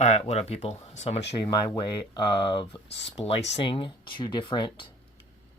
Alright, what up people? So I'm going to show you my way of splicing two different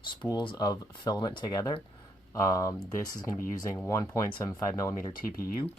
spools of filament together. This is going to be using 1.75 millimeter TPU,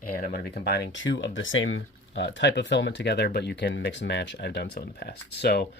and I'm going to be combining two of the same type of filament together, but you can mix and match. I've done so in the past. So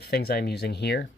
things I'm using here.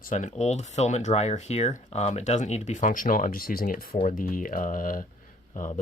So I have an old filament dryer here. It doesn't need to be functional. I'm just using it for the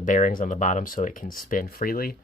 bearings on the bottom so it can spin freely.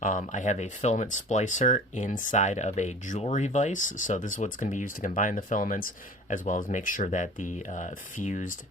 I have a filament splicer inside of a jewelry vise, so this is what's going to be used to combine the filaments, as well as make sure that the fused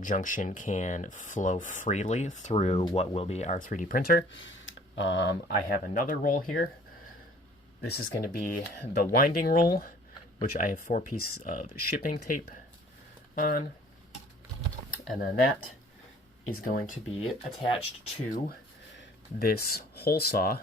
junction can flow freely through what will be our 3D printer. I have another roll here. This is going to be the winding roll, which I have 4 pieces of shipping tape on, and then that is going to be attached to this hole saw,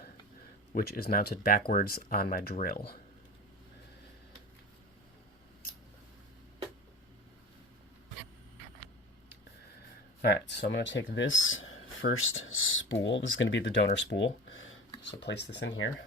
which is mounted backwards on my drill. Alright, so I'm going to take this first spool. This is going to be the donor spool. So place this in here.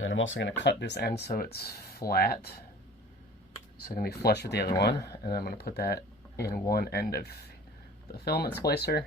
And I'm also going to cut this end so it's flat. So it's going to be flush with the other one. And then I'm going to put that in one end of the filament splicer.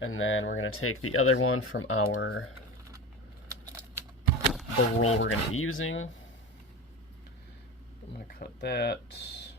And then we're going to take the other one from the roll we're going to be using. I'm going to cut that so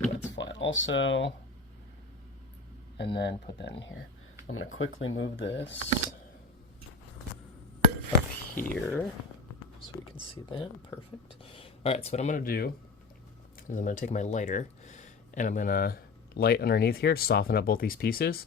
that's flat also. And then put that in here. I'm going to quickly move this up here so we can see that. Perfect. Alright, so what I'm going to do is I'm going to take my lighter and I'm going to light underneath here, soften up both these pieces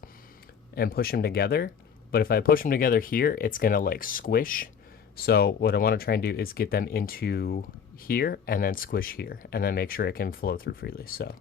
and push them together. But if I push them together here, it's going to like squish. So what I want to try and do is get them into here and then squish here and then make sure it can flow through freely. So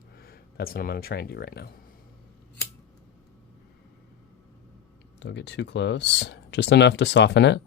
that's what I'm going to try and do right now. Don't get too close, just enough to soften it.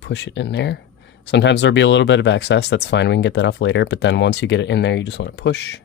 Push it in there. Sometimes there'll be a little bit of excess, that's fine, we can get that off later, but then once you get it in there, you just want to push.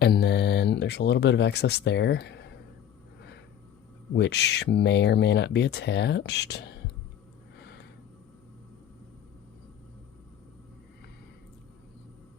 And then there's a little bit of excess there, which may or may not be attached.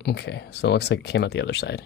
Okay, so it looks like it came out the other side.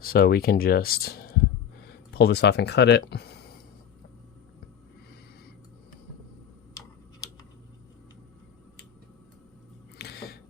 So we can just pull this off and cut it.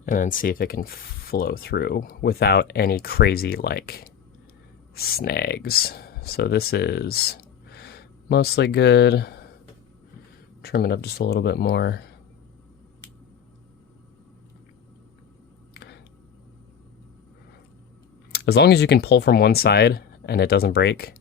And then see if it can flow through without any crazy like snags. So this is mostly good. Trim it up just a little bit more. As long as you can pull from one side and it doesn't break,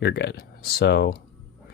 you're good. So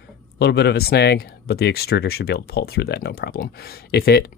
a little bit of a snag, but the extruder should be able to pull through that, no problem. If it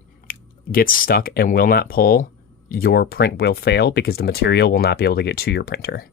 gets stuck and will not pull, your print will fail because the material will not be able to get to your printer.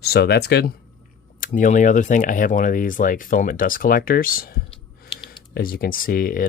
So that's good. The only other thing, I have one of these like filament dust collectors. As you can see, it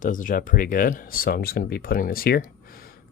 does the job pretty good. So I'm just going to be putting this here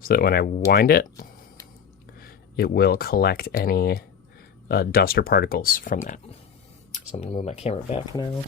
so that when I wind it, it will collect any dust or particles from that. So I'm going to move my camera back now.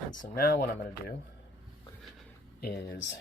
And so now what I'm going to do is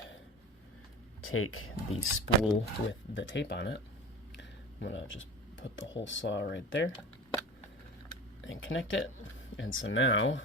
take the spool with the tape on it. I'm going to just put the hole saw right there and connect it. And so now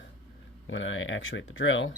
when I actuate the drill,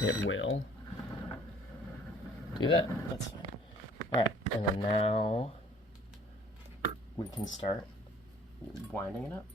it will do that. That's fine. Alright, and then now we can start winding it up.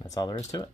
That's all there is to it.